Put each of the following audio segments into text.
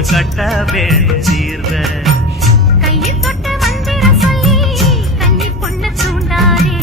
இப்ப கட்ட வேணும் சீர்வ கையில் தொட்டு மந்திர சொல்லி கன்னி பொண்ணு தூண்டாதே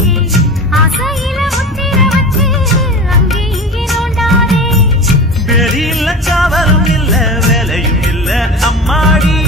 ஆசையில முத்திர வச்சு அங்கே இங்கே நோண்டாதே பெரிய சாவலும் இல்ல வேலையும் இல்ல அம்மாடி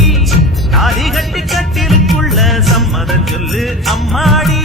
தாலி கட்டி கட்டிலுக்குள்ள சம்மதம் சொல்லு அம்மாடி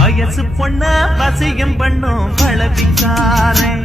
வயசு பொண்ண பசியம் பண்ணும் பழவிக்காரன்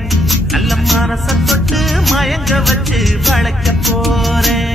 நல்ல மனச தொட்டு மயங்க வச்சு வளர்க்க போறேன்